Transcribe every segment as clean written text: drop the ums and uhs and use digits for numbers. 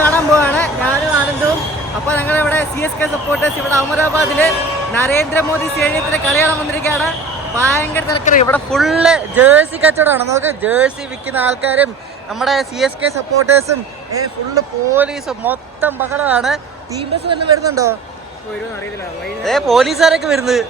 കാണാൻ പോവാണ് ഞാനും ആനന്ദവും. അപ്പോൾ ഞങ്ങളിവിടെ CSK സപ്പോർട്ടേഴ്സ് ഇവിടെ അഹമ്മദാബാദിൽ നരേന്ദ്രമോദി സ്റ്റേഡിയത്തിൽ കളി കാണാൻ വന്നിരിക്കുകയാണ്. ഭയങ്കര തിരക്കാണ് ഇവിടെ. ഫുള്ള് ജേഴ്സി കച്ചവടമാണ്. നമുക്ക് ജേഴ്സി വിൽക്കുന്ന ആൾക്കാരും നമ്മുടെ CSK സപ്പോർട്ടേഴ്സും ഫുള്ള് പോലീസും മൊത്തം ബഹളമാണ്. ടീം ബസ് തന്നെ വരുന്നുണ്ടോ? പോലീസുകാരൊക്കെ വരുന്നത്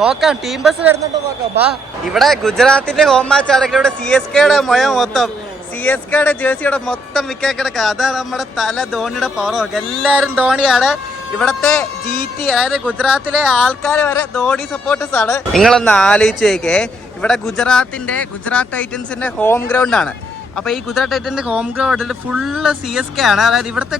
നോക്കാം. ടീം ബസ് വരുന്നുണ്ടോ നോക്കാം. ബാ, ഇവിടെ ഗുജറാത്തിന്റെ ഹോം മാച്ച് ആണെങ്കിൽ ഇവിടെ CSKയുടെ മൊത്തം CSKയുടെ ജേഴ്സിയുടെ മൊത്തം വിൽക്കാൻ കിടക്കുക. അതാണ് നമ്മുടെ തല ധോണിയുടെ പവർ. എല്ലാവരും ധോണിയാണ്. ഇവിടത്തെ GT അതായത് ഗുജറാത്തിലെ ആൾക്കാർ വരെ ധോണി സപ്പോർട്ടേഴ്സ് ആണ്. നിങ്ങളൊന്ന് ആലോചിച്ച് നോക്കേ, ഇവിടെ ഗുജറാത്ത് ടൈറ്റൻസിന്റെ ഹോം ഗ്രൗണ്ട് ആണ്. അപ്പോൾ ഈ ഗുജറാത്ത് ടൈറ്റൻസിന്റെ ഹോം ഗ്രൗണ്ടിൽ ഫുള്ള് CSK ആണ്. അതായത് ഇവിടുത്തെ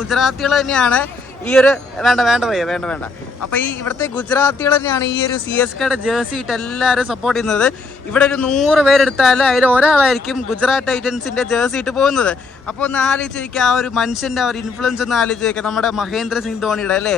ഗുജറാത്തികൾ തന്നെയാണ് ഈ ഒരു വേണ്ട. അപ്പോൾ ഈ ഇവിടുത്തെ ഗുജറാത്തികൾ തന്നെയാണ് ഈ ഒരു CSKയുടെ ജേഴ്സി ഇട്ട് എല്ലാവരും സപ്പോർട്ട് ചെയ്യുന്നത്. ഇവിടെ ഒരു 100 പേരെടുത്താൽ അതിൽ ഒരാളായിരിക്കും ഗുജറാത്ത് ടൈറ്റൻസിൻ്റെ ജേഴ്സി ഇട്ട് പോകുന്നത്. അപ്പോൾ ഒന്ന് ആലോചിച്ച് നോക്കുക, ആ ഒരു മനുഷ്യൻ്റെ ആ ഒരു ഇൻഫ്ലുവൻസ് ഒന്ന് ആലോചിച്ച് നോക്കുക. നമ്മുടെ മഹേന്ദ്ര സിംഗ് ധോണിയുടെ അല്ലേ,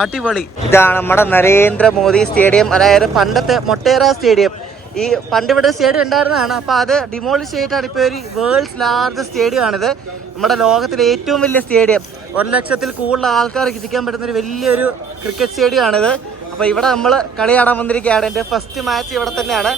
അടിപൊളി. ഇതാണ് നമ്മുടെ നരേന്ദ്രമോദി സ്റ്റേഡിയം, അതായത് പണ്ടത്തെ മൊട്ടേറ സ്റ്റേഡിയം. ഈ പണ്ട് ഇവിടെ സ്റ്റേഡിയം ഉണ്ടായിരുന്നതാണ്. അപ്പോൾ അത് ഡിമോളിഷ് ചെയ്തിട്ടാണ് ഇപ്പോൾ ഒരു വേൾഡ്സ് ലാർജസ്റ്റ് സ്റ്റേഡിയം ആണിത്. നമ്മുടെ ലോകത്തിലെ ഏറ്റവും വലിയ സ്റ്റേഡിയം, 1 ലക്ഷത്തിൽ കൂടുതൽ ആൾക്കാർക്ക് ഇരിക്കാൻ പറ്റുന്നൊരു വലിയൊരു ക്രിക്കറ്റ് സ്റ്റേഡിയം ആണിത്. അപ്പോൾ ഇവിടെ നമ്മൾ കളി കാണാൻ വന്നിരിക്കുകയാണ്. എൻ്റെ ഫസ്റ്റ് മാച്ച് ഇവിടെ തന്നെയാണ്.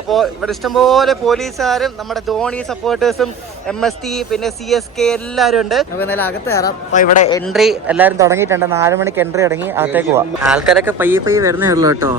അപ്പോൾ ഇവിടെ ഇഷ്ടംപോലെ പോലീസുകാരും നമ്മുടെ ധോണി സപ്പോർട്ടേഴ്സും MST പിന്നെ CSK എല്ലാവരും ഉണ്ട്. നമുക്ക് എന്തായാലും അകത്ത് കയറാം. അപ്പോൾ ഇവിടെ എൻട്രി എല്ലാവരും തുടങ്ങിയിട്ടുണ്ട്. 4 മണിക്ക് എൻട്രി തുടങ്ങി. അകത്തേക്ക് പോവാം. ആൾക്കാരൊക്കെ പയ്യെ വരുന്നേ ഉള്ളൂ കേട്ടോ.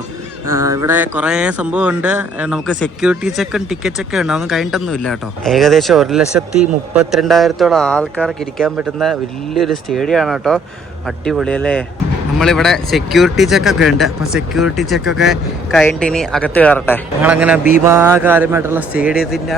ഇവിടെ കുറേ സംഭവമുണ്ട്. നമുക്ക് സെക്യൂരിറ്റി ചെക്കും ടിക്കറ്റ് ചെക്കും ഉണ്ട്. അതൊന്നും കഴിഞ്ഞിട്ടൊന്നും ഇല്ല കേട്ടോ. ഏകദേശം 1,32,000 ആൾക്കാർക്ക് ഇരിക്കാൻ പറ്റുന്ന വലിയൊരു സ്റ്റേഡിയമാണ് കേട്ടോ. അടിപൊളിയല്ലേ. നമ്മളിവിടെ സെക്യൂരിറ്റി ചെക്കൊക്കെ ഉണ്ട്. അപ്പോൾ സെക്യൂരിറ്റി ചെക്കൊക്കെ കഴിഞ്ഞിട്ട് ഇനി അകത്ത് കയറട്ടെ. ഞങ്ങളങ്ങനെ ഭീമാകാരമായിട്ടുള്ള സ്റ്റേഡിയത്തിൻ്റെ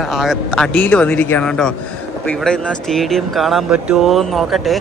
അടിയിൽ വന്നിരിക്കുകയാണ് കേട്ടോ. അപ്പോൾ ഇവിടെ ഇന്ന് സ്റ്റേഡിയം കാണാൻ പറ്റുമോ എന്ന് നോക്കട്ടെ.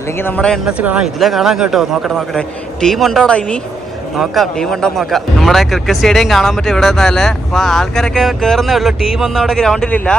അല്ലെങ്കിൽ നമ്മുടെ NS ഇതിലെ കാണാൻ കേട്ടോ. നോക്കട്ടെ ടീം ഉണ്ടോടാ ഇനി നോക്കാം. ടീം ഉണ്ടോ നോക്കാം. നമ്മുടെ ക്രിക്കറ്റ് സ്റ്റേഡിയം കാണാൻ പറ്റും ഇവിടെ നിന്നാല്. അപ്പോൾ ആൾക്കാരൊക്കെ കയറുന്നേ ഉള്ളൂ. ടീമൊന്നും അവിടെ ഗ്രൗണ്ടിലില്ല.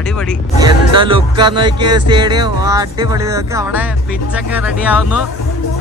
അടിപൊളി. എന്താ ലുക്കാന്ന് നോക്കിയ സ്റ്റേഡിയം. അടിപൊളി. നോക്കുക അവിടെ പിച്ചൊക്കെ റെഡി ആവുന്നു.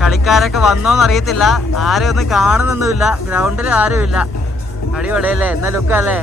കളിക്കാരൊക്കെ വന്നോന്ന് അറിയത്തില്ല. ആരും ഒന്നും കാണുന്നൊന്നുമില്ല. ഗ്രൗണ്ടിൽ ആരും ഇല്ല. അടിപൊളിയല്ലേ. എന്നാ ലുക്കല്ലേ.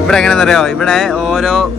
ഇവിടെ എങ്ങനെയാണെന്ന് അറിയാമോ, ഇവിടെ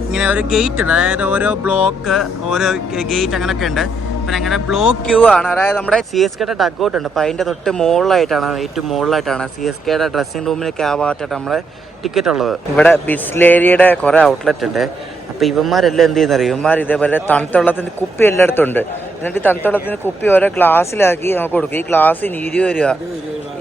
ഇങ്ങനെ ഒരു ഗേറ്റ് ഉണ്ട്. അതായത് ഓരോ ബ്ലോക്ക് ഓരോ ഗേറ്റ് അങ്ങനെയൊക്കെ ഉണ്ട്. പിന്നെ അങ്ങനെ ബ്ലോക്ക് ക്യൂ ആണ്. അതായത് നമ്മുടെ CSKയുടെ ഡഗ്ഔട്ട് ഉണ്ട്. അപ്പോൾ അതിൻ്റെ തൊട്ട് ഏറ്റവും മുകളിലായിട്ടാണ് CSKയുടെ ഡ്രസ്സിംഗ് റൂമിലേക്ക് ആ ഭാഗത്തായിട്ട് നമ്മുടെ ടിക്കറ്റ് ഉള്ളത്. ഇവിടെ ബിസ്ലേരിയുടെ കുറേ ഔട്ട്ലെറ്റ് ഉണ്ട്. അപ്പോൾ ഇവന്മാരെല്ലാം എന്ത് ചെയ്യുന്നറിയും, ഇവന്മാർ ഇതേപോലെ തണുത്ത വെള്ളത്തിൻ്റെ കുപ്പി എല്ലായിടത്തും ഉണ്ട്. എന്നിട്ട് തണുത്ത വെള്ളത്തിൻ്റെ കുപ്പി ഓരോ ഗ്ലാസ്സിലാക്കി നമുക്ക് കൊടുക്കും. ഈ ഗ്ലാസ്സിന് 20 രൂപ.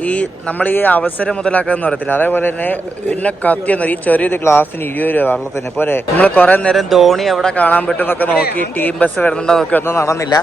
ഈ നമ്മൾ ഈ അവസരം മുതലാക്കാന്ന് പറയത്തില്ല, അതേപോലെ തന്നെ പിന്നെ കത്തിയെന്ന് ഈ ചെറിയൊരു ഗ്ലാസ്സിന് 20 രൂപ വെള്ളത്തിന് പോലെ. നമ്മൾ കുറേ നേരം ധോണി എവിടെ കാണാൻ പറ്റുമെന്നൊക്കെ നോക്കി ടീം ബസ് വരുന്നുണ്ടോ നോക്കി ഒന്നും നടന്നില്ല.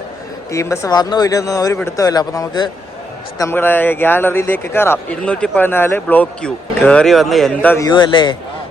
ടീം ബസ് വന്നോ ഇല്ലെന്നൊന്നും ഒരു പിടുത്തമില്ല. അപ്പോൾ നമുക്ക് നമ്മുടെ ഗാലറിയിലേക്ക് കയറാം. 214 ബ്ലോക്ക് ക്യൂ. കയറി വന്ന് എന്താ വ്യൂ അല്ലേ.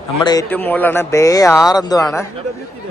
നമ്മുടെ ഏറ്റവും മുകളിലാണ് ബേ 6 എന്തോ ആണ്.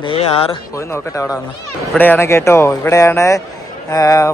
ബേ 6 പോയി നോക്കട്ടെ അവിടെ വന്ന്. ഇവിടെയാണ് കേട്ടോ. ഇവിടെയാണ്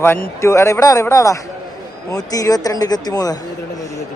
1 2 ഇവിടാടാ 122 23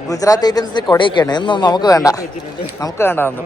ഗുജറാത്ത് ടൈറ്റൻസിന്റെ കൊടയൊക്കെയാണ്. ഇതൊന്നും നമുക്ക് വേണ്ട ഒന്നും.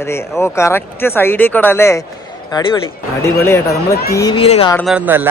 അതെ. ഓ കറക്റ്റ് സൈഡിൽ കൂടെ അല്ലേ. അടിപൊളി കേട്ടോ. നമ്മൾ TV കാണുന്നതൊന്നുമല്ല.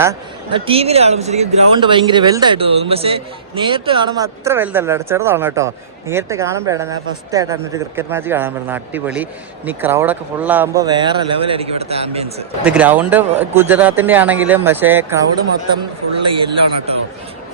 TV കാണുമ്പോൾ ശരിക്കും ഗ്രൗണ്ട് ഭയങ്കര വലുതായിട്ട് തോന്നും. പക്ഷേ നേരിട്ട് കാണുമ്പോൾ അത്ര വലുതല്ല, ചെറുതാണ് കേട്ടോ. നേരിട്ട് കാണുമ്പോഴാണ് ഞാൻ ഫസ്റ്റ് ആയിട്ട് എന്നിട്ട് ക്രിക്കറ്റ് മാച്ച് കാണാൻ പറ്റുന്നത്. അടിപൊളി. ഇനി ക്രൗഡൊക്കെ ഫുള്ളാകുമ്പോൾ വേറെ ലെവലായിരിക്കും ഇവിടുത്തെ ആംബിയൻസ്. ഇത് ഗ്രൗണ്ട് ഗുജറാത്തിൻ്റെ ആണെങ്കിലും പക്ഷേ ക്രൗഡ് മൊത്തം ഫുള്ള് യെല്ലോ ആണ് കേട്ടോ.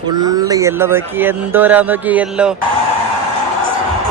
ഫുള്ള് യെല്ലോ നോക്കി, എന്തോരാന്ന് നോക്കി യെല്ലോ.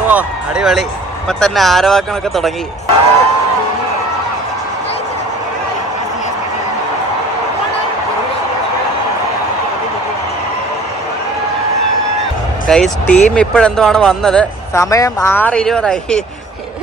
ഓ അടിപൊളി. ഇപ്പം തന്നെ ആരവാക്കണൊക്കെ തുടങ്ങി. ടീം ഇപ്പോഴെന്തുമാണ് വന്നത്. സമയം 6:20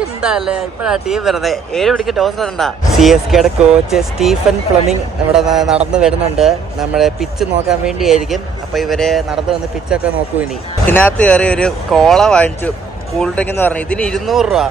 എന്താ അല്ലേ. ഇപ്പോഴാണ് ടീം വരുന്നത്. 7 മണിക്ക് ടോസ് ഇടണ്ട. CSKയുടെ കോച്ച് സ്റ്റീഫൻ ഫ്ലെമിംഗ് ഇവിടെ നടന്നു വരുന്നുണ്ട്. നമ്മുടെ പിച്ച് നോക്കാൻ വേണ്ടിയായിരിക്കും. അപ്പോൾ ഇവര് നടന്നു വന്ന് പിച്ചൊക്കെ നോക്കൂ. ഇനി ഇതിനകത്ത് കയറി ഒരു കോള വാങ്ങിച്ചു, കൂൾ ഡ്രിങ്ക് എന്ന് പറഞ്ഞു. ഇതിന് 200 രൂപ.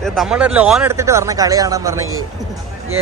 ഇത് നമ്മളൊരു ലോൺ എടുത്തിട്ട് പറഞ്ഞ കളി കാണാൻ പറഞ്ഞെങ്കിൽ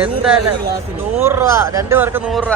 എന്തായാലും 100 രൂപ. 2 പേർക്ക് 100 രൂപ.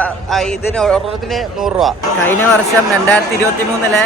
ഇതിന് ഓരോരുത്തത്തിന് 100 രൂപ. കഴിഞ്ഞ വർഷം 2023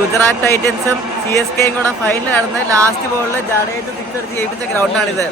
ഗുജറാത്ത് ടൈറ്റൻസും CSKയും കൂടെ ഫൈനൽ നടന്ന് ലാസ്റ്റ് ബോളിൽ ജഡേജ 6 അടിച്ച് ജയിപ്പിച്ച ഗ്രൗണ്ടാണിത്.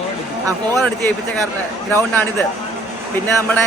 4 അടിച്ച് ജയിപ്പിച്ച ഗ്രൗണ്ടാണിത്. പിന്നെ നമ്മുടെ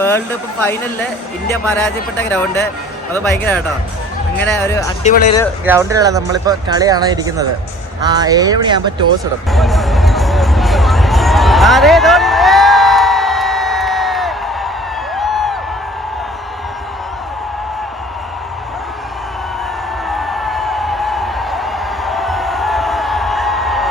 വേൾഡ് കപ്പ് ഫൈനലിൽ ഇന്ത്യ പരാജയപ്പെട്ട ഗ്രൗണ്ട്. അത് ഭയങ്കര കേട്ടോ. അങ്ങനെ ഒരു അടിപൊളി ഒരു ഗ്രൗണ്ടിലുള്ള നമ്മളിപ്പോൾ കളിയാണ് ഇരിക്കുന്നത്. 7 മണിയാകുമ്പോൾ ടോസ് ഇടും.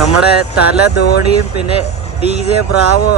നമ്മുടെ തല ധോണിയും പിന്നെ DJ ബ്രാവോ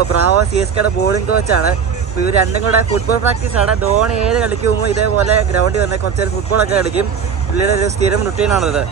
CSKയുടെ ബോളിംഗ് കോച്ചാണ്. അപ്പോൾ ഇവർ രണ്ടും കൂടെ ഫുട്ബോൾ പ്രാക്ടീസാണ്. ധോണി 7 കളിക്ക് പോകുമ്പോൾ ഇതേപോലെ ഗ്രൗണ്ടിൽ വന്ന് കുറച്ച് നേരം ഫുട്ബോളൊക്കെ കളിക്കും. പുള്ളിയുടെ ഒരു സ്ഥിരം റുട്ടീനാണിത്.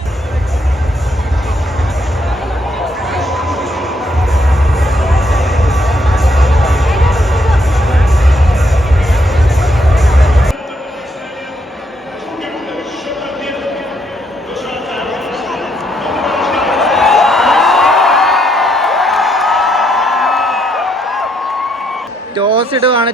ടോസ് ഇടുവാണ്.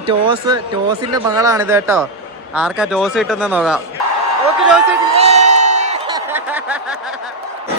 ടോസിന്റെ മകളാണിത് കേട്ടോ. ആർക്കാ ടോസ് കിട്ടുന്ന നോക്കാം.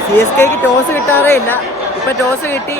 CSKക്ക് ടോസ് കിട്ടാറേ ഇല്ല. ഇപ്പൊ ടോസ് കിട്ടി,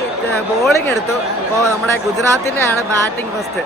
ബോളിംഗ് എടുത്തു. ഇപ്പോൾ നമ്മുടെ ഗുജറാത്തിന്റെ ആണ് ബാറ്റിംഗ് ഫസ്റ്റ്.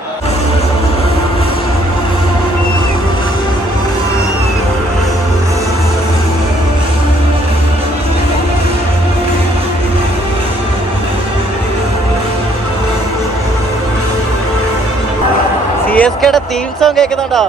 CSKയുടെ തീം സോങ് കേൾക്കുന്നുണ്ടോ?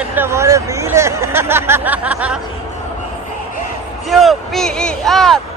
എന്റെ മോനെ ഫീല്.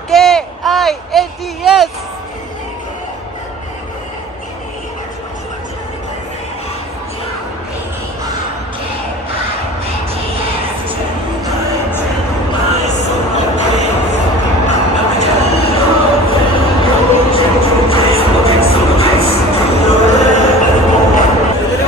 UPERKINTS.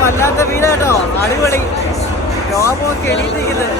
വല്ലാത്ത വീട് കേട്ടോ, അടിപൊളി. രോമൊക്കെ എണീറ്റിരിക്കുന്നത്.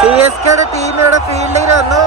CSKയുടെ ടീം ഇവിടെ ഫീൽഡിൽ വന്നു.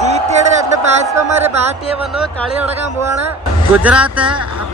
GTയുടെ 2 ബാറ്റ്സ്മാൻമാരെ ബാറ്റ് ചെയ്യാൻ വന്നു. കളി തുടങ്ങാൻ പോവാണ്. ഗുജറാത്ത്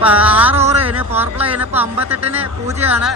6 ഓവർ കഴിഞ്ഞ് പവർ പ്ലേ കഴിഞ്ഞപ്പോൾ 58-0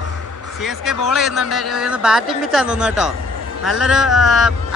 CSK ബോൾ ചെയ്യുന്നുണ്ട്. ബാറ്റിംഗ് പിച്ചാന്ന് തോന്നുന്നു കേട്ടോ. നല്ലൊരു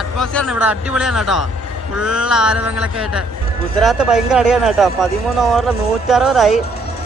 അറ്റ്മോസ്ഫിയറാണ് ഇവിടെ, അടിപൊളിയാണ് കേട്ടോ. ഫുൾ ആരവങ്ങളൊക്കെ ആയിട്ട് ഗുജറാത്ത് ഭയങ്കര അടിയാണ് കേട്ടോ. 13 ഓവറിൽ 160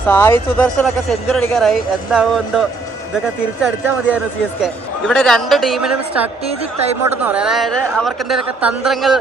സായി സുദർശനൊക്കെ സെഞ്ചുറി അടിക്കാറായി. എന്താവോ എന്തോ, ഇതൊക്കെ തിരിച്ചടിച്ചാൽ മതിയായിരുന്നു CSK. ഇവിടെ 2 ടീമിനും സ്ട്രാറ്റജിക് ടൈം ഔട്ട് എന്ന് പറയും. അതായത് അവർക്ക് എന്തെങ്കിലുമൊക്കെ തന്ത്രങ്ങൾ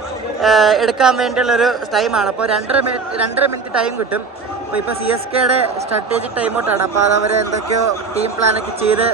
എടുക്കാൻ വേണ്ടിയുള്ളൊരു ടൈമാണ്. അപ്പോൾ 2.5 മിനിറ്റ് ടൈം കിട്ടും. അപ്പോൾ ഇപ്പോൾ CSKയുടെ സ്ട്രാറ്റജിക് ടൈം ഔട്ടാണ്. അപ്പോൾ അതവർ എന്തൊക്കെയോ ടീം പ്ലാനൊക്കെ ചെയ്ത്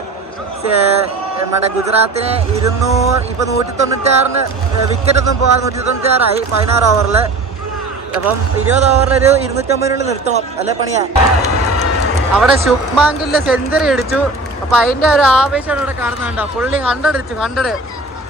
നമ്മുടെ ഗുജറാത്തിനെ 196 വിക്കറ്റൊന്നും പോകാൻ 196 16 ഓവറിൽ. അപ്പം 20 ഓവറിൽ ഒരു 250 നിർത്തണം, അല്ലേ പണിയാ. അവിടെ ശുഭ്മാൻ ഗിൽ സെഞ്ചുറി അടിച്ചു. അപ്പൊ അതിന്റെ ഒരു ആവേശമാണ് ഇവിടെ കാണുന്നുണ്ടോ. പുള്ളി 100 അടിച്ചു. 100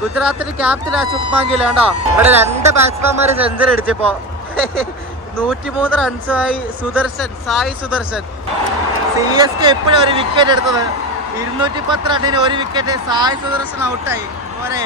ഗുജറാത്തിന്റെ ക്യാപ്റ്റൻ ശുഭ്മാൻ ഗിൽ കണ്ടോ. ഇവിടെ 2 ബാറ്റ്സ്മാൻമാര് സെഞ്ചുറി അടിച്ചപ്പോ 103 റൺസായി സായി സുദർശൻ. CSK എപ്പോഴും ഒരു വിക്കറ്റ് എടുത്തത്. 210 റണ്ണിന് 1 വിക്കറ്റ്. സായി സുദർശൻ ഔട്ടായി. പോരെ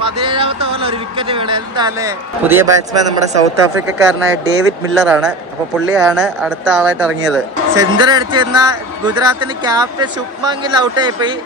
17ാമത്തെ ഓവറിൽ 1 വിക്കറ്റ് വീണ്. എന്താ അല്ലേ. പുതിയ ബാറ്റ്സ്മാൻ നമ്മുടെ സൗത്ത് ആഫ്രിക്കക്കാരനായ ഡേവിഡ് മില്ലറാണ്. അപ്പോൾ പുള്ളിയാണ് അടുത്ത ആളായിട്ട് ഇറങ്ങിയത്. സെഞ്ചുറി അടിച്ചിരുന്ന ഗുജറാത്തിന്റെ ക്യാപ്റ്റൻ ശുഭ്മാൻ ഗിൽ ഔട്ടായി പോയി.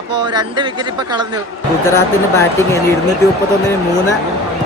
അപ്പോൾ 2 വിക്കറ്റ് ഇപ്പൊ കളഞ്ഞു. ഗുജറാത്തിന്റെ ബാറ്റിംഗ് 231-3,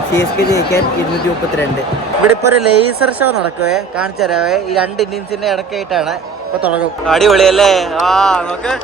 CSK ജയിക്കാൻ 232. ഇവിടെ ഇപ്പൊ ഒരു ലേസർ ഷോ നടക്കുവേ, കാണിച്ചു തരാവേ. ഈ 2 ഇന്നിങ്സിന്റെ ഇടയ്ക്കായിട്ടാണ് ഇപ്പൊ തുടങ്ങും. അടിപൊളിയല്ലേ. നോക്ക്.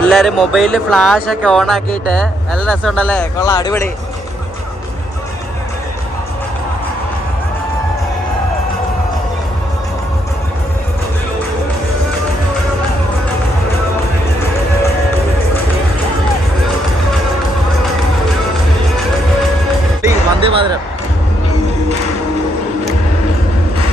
എല്ലാരും മൊബൈലിൽ ഫ്ലാഷ് ഒക്കെ ഓൺ ആക്കിയിട്ട് നല്ല രസമുണ്ടല്ലേ. കൊള്ളാം, അടിപൊളി.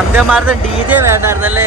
വന്ദേ ഭാരതം DJ വേണ്ടായിരുന്നല്ലേ,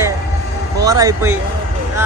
ബോറായിപ്പോയി. ആ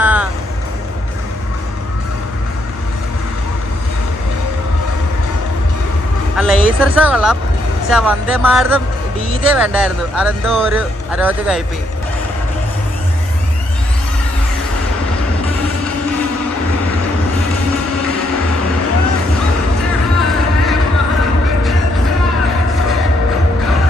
ലേസർ ഷോ കൊള്ളാം, പക്ഷെ വന്ദേ ഭാരതം DJ വേണ്ടായിരുന്നു. അതെന്തോ ഒരു അരോചകമായിപ്പോയി.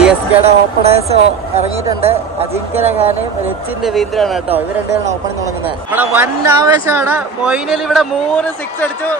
CSK ഓപ്പണേഴ്സ് ഇറങ്ങിയിട്ടുണ്ട്. അജിങ്ക്യ രഹാനെയും രച്ചിൻ രവീന്ദ്രനാണ് കേട്ടോ. ഇവർ രണ്ടുപേരാണ് ഓപ്പണിംഗ് തുടങ്ങുന്നത്. ഇവിടെ വൻ ആവേശമാണ്. മൊയിനിൽ ഇവിടെ 3 6 അടിച്ചു.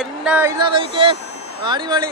എന്നാ ഇതാ നോക്കിയേ, അടിപൊളി.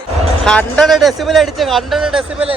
100 ഡെസിബിൾ അടിച്ചു, 100 ഡെസിബിൾ.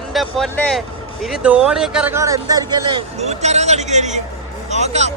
എന്റെ പൊന്നെ, ഇനി ധോണിയൊക്കെ ഇറങ്ങാൻ എന്തായിരിക്കും അല്ലേ, 160 അടിക്കുന്നതായിരിക്കും. നോക്കാം.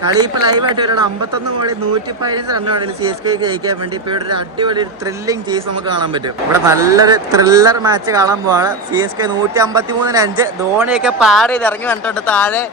കളി ഇപ്പൊ ലൈവായിട്ട് വരണം. 51 കോടി 115 റണ്ണാണ് CSK ജയിക്കാൻ വേണ്ടി. ഇപ്പൊ ഇവിടെ ഒരു അടിപൊളി ത്രില്ലിംഗ് ചേസ് നമുക്ക് കാണാൻ പറ്റും. ഇവിടെ നല്ലൊരു ത്രില്ലർ മാച്ച് കാണാൻ പോവാണ്. CSK 153-5. ധോണിയൊക്കെ പാഡ് ചെയ്ത് ഇറങ്ങി വന്നിട്ടുണ്ട് താഴെ.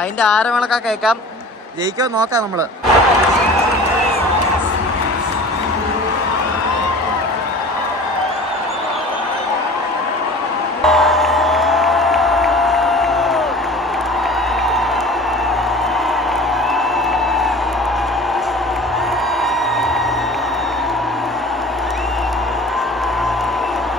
അതിന്റെ ആരവണൊക്കെ കേൾക്കാം. ജയിക്കോ നോക്കാം നമ്മള്.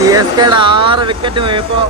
CSKയുടെ 6 വിക്കറ്റ് വീഴുമ്പോൾ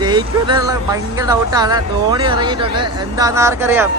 ജയിക്കുന്നുള്ള ഭയങ്കര ഡൗട്ടാണ്. ധോണി ഇറങ്ങിയിട്ടുണ്ട്. എന്താണെന്ന് ആർക്കറിയാം.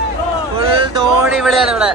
ഫുൾ ധോണി വിളിയാണ് ഇവിടെ.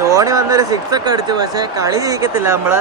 ധോണി വന്നൊരു 6 ഒക്കെ അടിച്ചു, പക്ഷെ കളി ജയിക്കത്തില്ല. നമ്മള്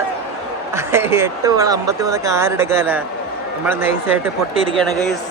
8 ബോൾ 53 ആരെടുക്കാനാ. നമ്മള് നൈസായിട്ട് പൊട്ടിയിരിക്കുകയാണ് ഗൈസ്.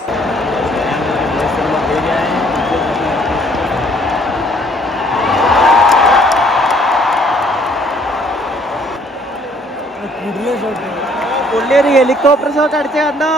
പുള്ളി ഒരു ഹെലികോപ്റ്റർ ഷോട്ട് അടിച്ച കണ്ടോ.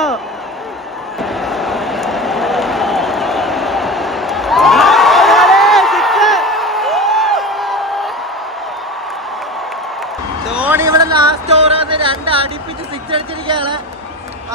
ധോണി ഇവിടെ ലാസ്റ്റ് ഓവറിന് 2 അടിപ്പിച്ച് 6 അടിച്ചിരിക്കുകയാണ്.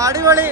അടിപൊളി.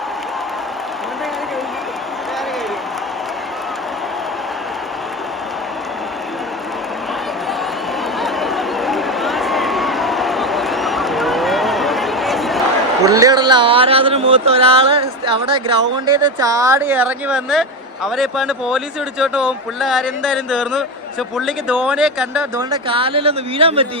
പുള്ളിയോടുള്ള ആരാധന മൂത്ത ഒരാള് അവിടെ ഗ്രൗണ്ടിൽ ചാടി ഇറങ്ങി വന്ന് അവരെ ഇപ്പാണ്ട് പോലീസ് പിടിച്ചോട്ട് പോകും. പുള്ളി കാര്യം എന്തായാലും തീർന്നു. പക്ഷെ പുള്ളിക്ക് ധോണിയെ കണ്ട ധോണിയുടെ കാലിലൊന്ന് വീഴാൻ പറ്റി.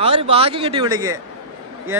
ആ ഒരു ഭാഗ്യം കിട്ടി പുള്ളിക്ക്.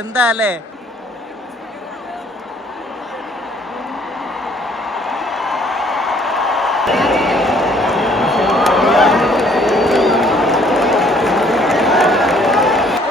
എന്താ അല്ലേ.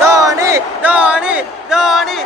ധോണി ധോണി ധോണി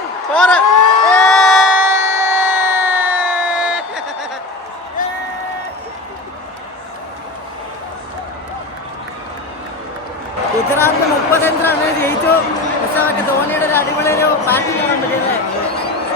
ഗുജറാത്ത് 35 റണ്ണിൽ ജയിച്ചു. പക്ഷെ അവർക്ക് ധോണിയുടെ ഒരു അടിപൊളി ഒരു ബാറ്റിംഗ് കാണാൻ പറ്റിയല്ലേ.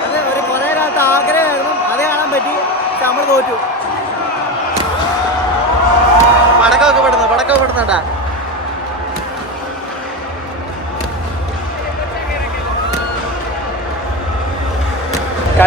അത് ഒരു കുറേ കാലത്ത് ആഗ്രഹമായിരുന്നു, അത് കാണാൻ പറ്റി. പക്ഷെ നമ്മൾ തോറ്റു. പടക്കമൊക്കെ പെടുന്നുണ്ടാ.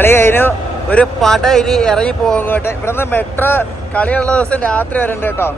കളി കഴിഞ്ഞു. ഒരു പട ഇനി ഇറങ്ങി പോകുന്നുണ്ട്. ഇവിടെ നിന്ന് മെട്രോ കളിയുള്ള ദിവസം രാത്രി വരണ്ട കേട്ടോ.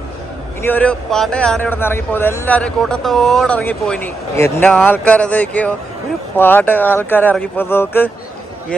ഇനി ഒരു പടയാണ് ഇവിടെ നിന്ന് ഇറങ്ങിപ്പോകുന്നത്. എല്ലാവരും കൂട്ടത്തോടെ ഇറങ്ങിപ്പോയിനി. എന്നെ ആൾക്കാരതൊക്കെയോ ഒരു പട ആൾക്കാർ ഇറങ്ങിപ്പോകുന്നത് നോക്ക്.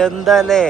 എന്താല്ലേ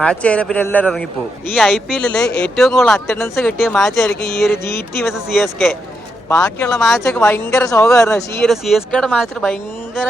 മാച്ച് കഴിഞ്ഞാൽ പിന്നെ എല്ലാവരും ഇറങ്ങിപ്പോകും. ഈ IPL ഏറ്റവും കൂടുതൽ അറ്റൻഡൻസ് കിട്ടിയ മാച്ച് ആയിരിക്കും ഈ ഒരു GT vs CSK. ബാക്കിയുള്ള മാച്ചൊക്കെ ഭയങ്കര ശോകമായിരുന്നു. പക്ഷേ ഈ ഒരു CSKയുടെ മാച്ചിൽ ഭയങ്കര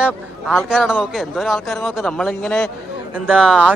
ആൾക്കാരാണ്. നോക്ക് എന്തോരം ആൾക്കാർ നോക്ക്. നമ്മളിങ്ങനെ എന്താ ആ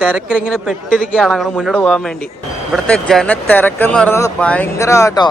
തിരക്കിലിങ്ങനെ പെട്ടിരിക്കുകയാണ് അങ്ങനെ മുന്നോട്ട് പോകാൻ വേണ്ടി. ഇവിടുത്തെ ജനത്തിരക്കെന്ന് പറയുന്നത് ഭയങ്കര കേട്ടോ.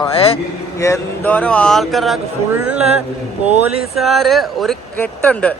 എന്തോരം ആൾക്കാരാണ്. ഫുള്ള് പോലീസുകാര് ഒരു കെട്ടുണ്ട്.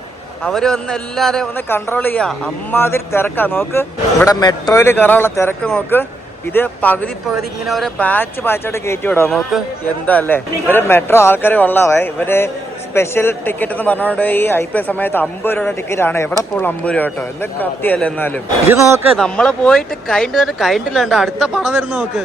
അവര് വന്ന് എല്ലാരെയും ഒന്ന് കൺട്രോൾ ചെയ്യാ. അമ്മാതിരി തിരക്കാ നോക്ക്. ഇവിടെ മെട്രോയിൽ കയറാനുള്ള തിരക്ക് നോക്ക്. ഇത് പകുതി ഇങ്ങനെ ഓരോ ബാച്ചായിട്ട് കയറ്റി വിടാം നോക്ക്. എന്താ അല്ലേ ഇവര് മെട്രോ ആൾക്കാരെ കൊള്ളാവേ. ഇവര് സ്പെഷ്യൽ ടിക്കറ്റ് എന്ന് പറഞ്ഞോണ്ട് ഈ IPL സമയത്ത് 50 രൂപയുടെ ടിക്കറ്റ് ആണ്. എവിടെ പോകും 50 രൂപ കേട്ടോ. എന്തൊക്കെ കത്തിയല്ലേ. എന്നാലും ഇത് നോക്ക്. നമ്മള് പോയിട്ട് കഴിഞ്ഞിട്ടില്ല. അടുത്ത പടം വരുന്ന നോക്ക്.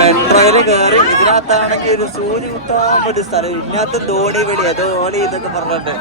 മെട്രോയില് കയറി ഇതിനകത്താണെങ്കിൽ ഒരു സൂര്യ കുത്താൻ പറ്റിയ സ്ഥലം. ഇതിനകത്ത് ധോണി ഇതൊക്കെ പറഞ്ഞിട്ട്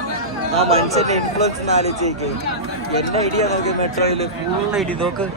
ആ മനുഷ്യന്റെ ഇൻഫ്ലുവൻസ് ഒന്ന് ആലോചിച്ചേക്ക്. എന്നെ ഇടിയാ നോക്കി. മെട്രോയില് ഫുള്ള് ഇടി നോക്ക്.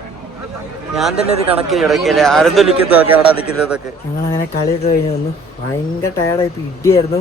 ഞാൻ തന്നെ ഒരു കണക്കിന് ഇടയ്ക്കല്ലേ അരുന്തൊലിക്കുന്നതൊക്കെ അവിടെ നിൽക്കുന്നതൊക്കെ. ഞങ്ങളങ്ങനെ കളിയൊക്കെ കഴിഞ്ഞ് വന്നു. ഭയങ്കര ടയർഡായി. ഇടിയായിരുന്നു.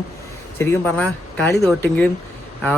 ശരിക്കും പറഞ്ഞാൽ കളി തോറ്റെങ്കിലും ആ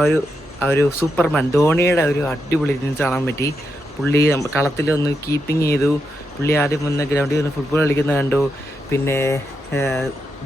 ഒരു സൂപ്പർമാൻ ധോണിയുടെ ഒരു അടിപൊളി ഇന്നിങ്സ് കാണാൻ പറ്റി. പുള്ളി കളത്തിലൊന്ന് കീപ്പിങ് ചെയ്തു. പുള്ളി ആദ്യം വന്ന് ഗ്രൗണ്ടിൽ നിന്ന് ഫുട്ബോൾ കളിക്കുന്നത് കണ്ടു. പിന്നെ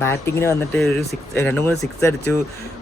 ബാറ്റിങ്ങിന് വന്നിട്ട് ഒരു 2-3 സിക്സ് അടിച്ചു.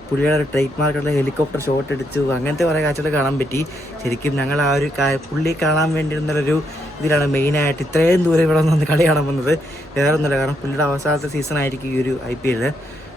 പുള്ളിയുടെ ഒരു ട്രേഡ് മാർക്കുള്ള ഹെലികോപ്റ്റർ ഷോട്ട് അടിച്ചു. അങ്ങനത്തെ കുറേ കാഴ്ചകൾ കാണാൻ പറ്റി. ശരിക്കും ഞങ്ങൾ ആ ഒരു പുള്ളി കാണാൻ വേണ്ടിയിരുന്നൊരു ഇതിലാണ് മെയിനായിട്ട് ഇത്രയും ദൂരം ഇവിടെ നിന്ന് കളി കാണാൻ വന്നത്. വേറെ ഒന്നുമില്ല, കാരണം പുള്ളിയുടെ അവസാനത്തെ സീസൺ ആയിരിക്കും ഈ ഒരു IPL.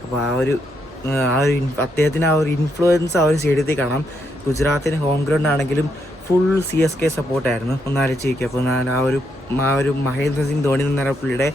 അപ്പോൾ ആ ഒരു അദ്ദേഹത്തിന് ആ ഒരു ഇൻഫ്ലുവൻസ് ആ ഒരു സ്റ്റേഡിയത്തിൽ കാണാം. ഗുജറാത്തിന് ഹോം ഗ്രൗണ്ട് ആണെങ്കിലും ഫുൾ CSK സപ്പോർട്ടായിരുന്നു. ഒന്ന് ആലോചിച്ച് വയ്ക്കുക. അപ്പോൾ ആ ഒരു മഹേന്ദ്ര സിംഗ് ധോണി എന്ന് പറഞ്ഞ പുള്ളിയുടെ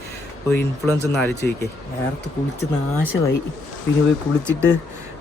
ഒരു ഇൻഫ്ലുവൻസ് ഒന്ന് ആലോചിച്ച് വയ്ക്കുക. നേരത്തെ കുളിച്ച് നാശമായി. പിന്നെ പോയി കുളിച്ചിട്ട്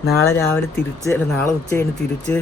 നാളെ ഉച്ച കഴിഞ്ഞ് തിരിച്ച്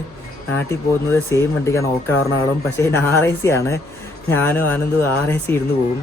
നാട്ടിൽ പോകുന്നത് സെയിം വണ്ടിക്കാണ്. എറണാകുളം. പക്ഷേ RAC ആണ്. ഞാനും ആനന്ദും RAC ഇരുന്ന് പോകും.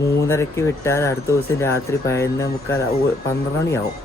3:30 വിട്ടാൽ അടുത്ത ദിവസം രാത്രി 11:30 മണിയാവും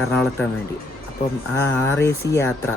എറണാകുളത്താൻ വേണ്ടി. അപ്പം ആ RAC യാത്ര,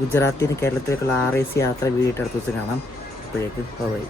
ഗുജറാത്തിന് കേരളത്തിലേക്കുള്ള RAC യാത്ര വീഡിയോ അടുത്ത ദിവസം കാണാം. അപ്പോഴേക്കും ബൈ.